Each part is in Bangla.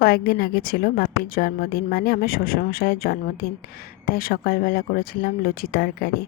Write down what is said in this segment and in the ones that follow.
কয়েকদিন আগে ছিল বাপির জন্মদিন, মানে আমার শ্বশুরমশাইয়ের জন্মদিন। তাই সকালবেলা করেছিলাম লুচি তরকারি,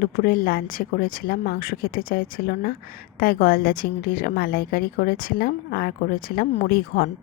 দুপুরের লাঞ্চে করেছিলাম মাংস খেতে চাইছিল না, তাই গলদা চিংড়ির মালাইকারি করেছিলাম, আর করেছিলাম মুড়ি ঘন্ট।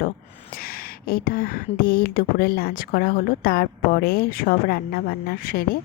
এটা দিয়েই দুপুরের লাঞ্চ করা হলো। তারপরে সব রান্না বান্না সেরে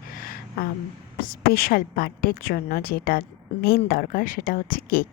স্পেশাল বার্থডের জন্য যেটা মেন দরকার সেটা হচ্ছে কেক।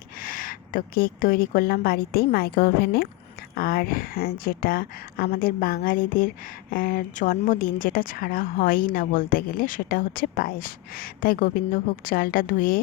তো কেক তৈরি করলাম বাড়িতেই মাইক্রো ওভেনে। আর যেটা আমাদের বাঙালিদের জন্মদিন যেটা ছাড়া হয়ই না বলতে গেলে, সেটা হচ্ছে পায়েস। তাই গোবিন্দভোগ চালটা ধুয়ে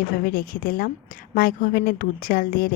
এভাবে রেখে দিলাম, মাইক্রো ওভেনে দুধ জাল দিয়ে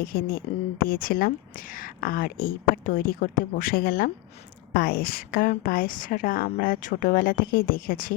দিয়েছিলাম। আর এইবার তৈরি করতে বসে গেলাম পায়েস। কারণ পায়েস ছাড়া আমরা ছোটোবেলা থেকেই দেখেছি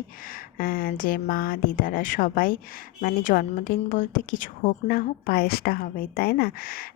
যে মা দিদারা সবাই, মানে জন্মদিন বলতে কিছু হোক না হোক পায়েসটা হবেই, তাই না?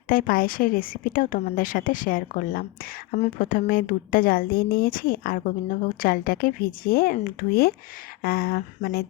তাই পায়েসের রেসিপিটাও তোমাদের সাথে শেয়ার করলাম। আমি প্রথমে দুধটা জাল দিয়ে নিয়েছি, আর গোবিন্দভোগ চালটাকে ভিজিয়ে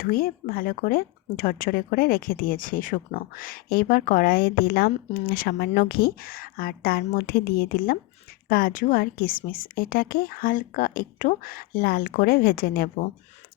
ধুয়ে ভালো করে ঝরঝরে করে রেখে দিয়েছি শুকনো। এইবার কড়াইয়ে দিলাম সামান্য ঘি, আর তার মধ্যে দিয়ে দিলাম কাজু আর কিশমিশ। এটাকে হালকা একটু লাল করে ভেজে নেব।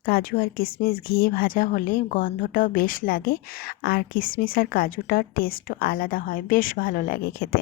কাজু আর কিশমিশ ঘিয়ে ভাজা হলে গন্ধটাও বেশ লাগে, আর কিশমিশ আর কাজুটার টেস্টও আলাদা হয়, বেশ ভালো লাগে খেতে।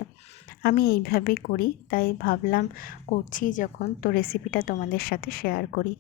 আমি এইভাবেই করি, তাই ভাবলাম করছি যখন তো রেসিপিটা তোমাদের সাথে শেয়ার করি।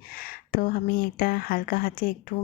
তো আমি এটা হালকা হাতে একটু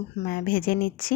ভেজে নিচ্ছি।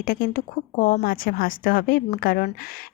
এটা কিন্তু খুব কম আঁচে ভাজতে হবে, কারণ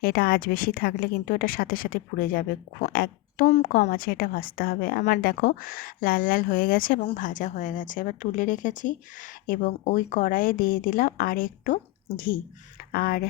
এটা আঁচ বেশি থাকলে কিন্তু এটা সাথে সাথে পুড়ে যাবে। একদম কম আঁচে এটা ভাজতে হবে। আমার দেখো লাল লাল হয়ে গেছে এবং ভাজা হয়ে গেছে। এবার তুলে রেখেছি এবং ওই কড়াইয়ে দিয়ে দিলাম আর একটু ঘি। আর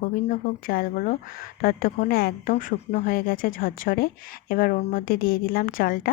গোবিন্দভোগ চালগুলো ততক্ষণে একদম শুকনো হয়ে গেছে ঝরঝরে। এবার ওর মধ্যে দিয়ে দিলাম চালটা,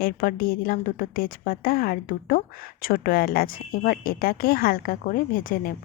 এরপর দিয়ে দিলাম দুটো তেজপাতা আর দুটো ছোটো এলাচ। এবার এটাকে হালকা করে ভেজে নেব,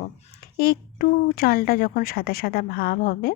একটু চালটা যখন সাদা সাদা ভাব হবে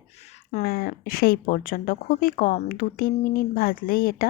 সেই পর্যন্ত, খুবই কম 2-3 মিনিট ভাজলেই এটা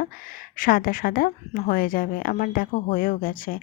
সাদা সাদা হয়ে যাবে। আমার দেখো হয়েও গেছে।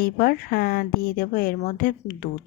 এইবার দিয়ে দেব এর মধ্যে দুধ।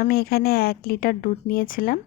আমি এখানে 1 লিটার দুধ নিয়েছিলাম,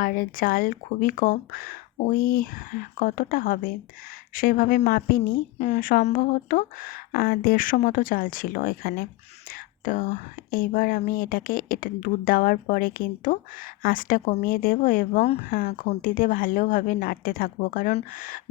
আর চাল খুবই কম, ওই কতটা হবে সেভাবে মাপিনি, সম্ভবত 150 মতো চাল ছিল এখানে। তো এইবার আমি এটা দুধ দেওয়ার পরে কিন্তু আঁচটা কমিয়ে দেব এবং খুন্তি দিয়ে ভালোভাবে নাড়তে থাকবো, কারণ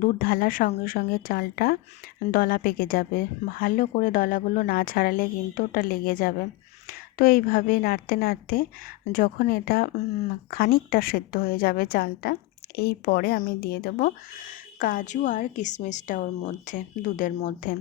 দুধ ঢালার সঙ্গে সঙ্গে চালটা দলা পেকে যাবে। ভালো করে দলাগুলো না ছাড়ালে কিন্তু ওটা লেগে যাবে। তো এইভাবে নাড়তে নাড়তে যখন এটা খানিকটা সেদ্ধ হয়ে যাবে চালটা, এই পরে আমি দিয়ে দেব কাজু আর কিশমিশটা ওর মধ্যে, দুধের মধ্যে।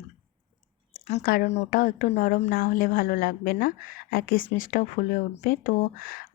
কারণ ওটাও একটু নরম না হলে ভালো লাগবে না, আর কিশমিশটাও ফুলে উঠবে। তো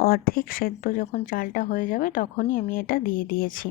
অর্ধেক সেদ্ধ যখন চালটা হয়ে যাবে তখনই আমি এটা দিয়ে দিয়েছি।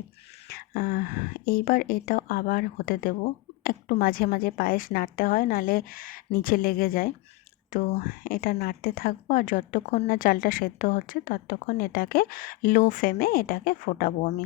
এইবার এটাও আবার হতে দেব। একটু মাঝে মাঝে পায়েস নাড়তে হয়, নালে নিচে লেগে যায়। তো এটা নাড়তে থাকবো, আর যতক্ষণ না চালটা সেদ্ধ হচ্ছে ততক্ষণ এটাকে লো ফ্লেমে এটাকে ফোটাবো আমি।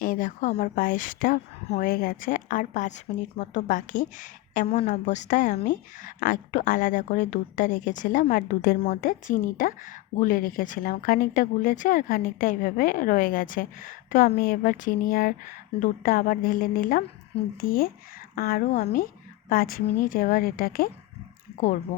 এই দেখো আমার পায়েসটা হয়ে গেছে, আর 5 মিনিট মতো বাকি। এমন অবস্থায় আমি একটু আলাদা করে দুধটা রেখেছিলাম, আর দুধের মধ্যে চিনিটা গুলে রেখেছিলাম। খানিকটা গুলেছে আর খানিকটা এইভাবে রয়ে গেছে। তো আমি এবার চিনি আর দুধটা আবার ঢেলে নিলাম, দিয়ে আরও আমি 5 মিনিট এবার এটাকে করব।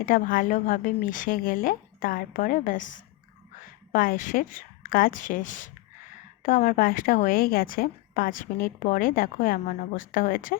এটা ভালোভাবে মিশে গেলে তারপরে ব্যাস পায়েসের কাজ শেষ। তো আমার পায়েসটা হয়েই গেছে। 5 মিনিট পরে দেখো এমন অবস্থা হয়েছে।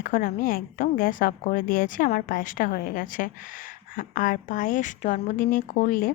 এখন আমি একদম গ্যাস অফ করে দিয়েছি, আমার পায়েসটা হয়ে গেছে। আর পায়েস জন্মদিনে করলে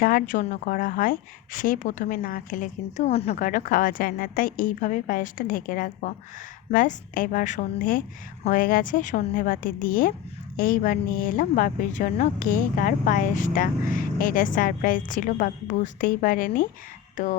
যার জন্য করা হয় সেই প্রথমে না খেলে কিন্তু অন্য কারো খাওয়া যায় না, তাই এইভাবে পায়েসটা ঢেকে রাখবো। ব্যাস এবার সন্ধে হয়ে গেছে, সন্ধেবাতি দিয়ে এইবার নিয়ে এলাম বাপির জন্য কেক আর পায়েসটা। এটা সারপ্রাইজ ছিল, বাপি বুঝতেই পারেনি। তো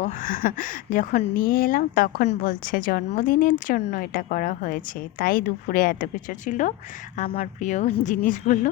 যখন নিয়ে এলাম তখন বলছে জন্মদিনের জন্য এটা করা হয়েছে, তাই দুপুরে এত কিছু ছিল, আমার প্রিয় জিনিসগুলো।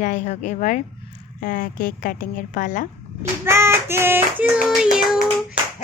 যাই হোক, এবার কেক কাটিংয়ের পালা। Happy birthday to you.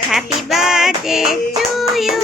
Happy birthday to you.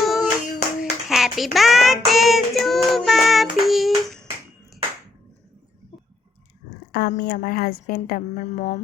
Happy birthday to Babi. আমি, আমার হাজব্যান্ড, আমার মম,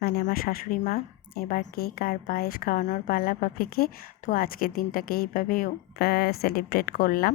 মানে আমার শাশুড়ি মা, এবার কেক আর পায়েস খাওয়ানোর পালা পাপিকে। তো আজকের দিনটাকে এইভাবে সেলিব্রেট করলাম।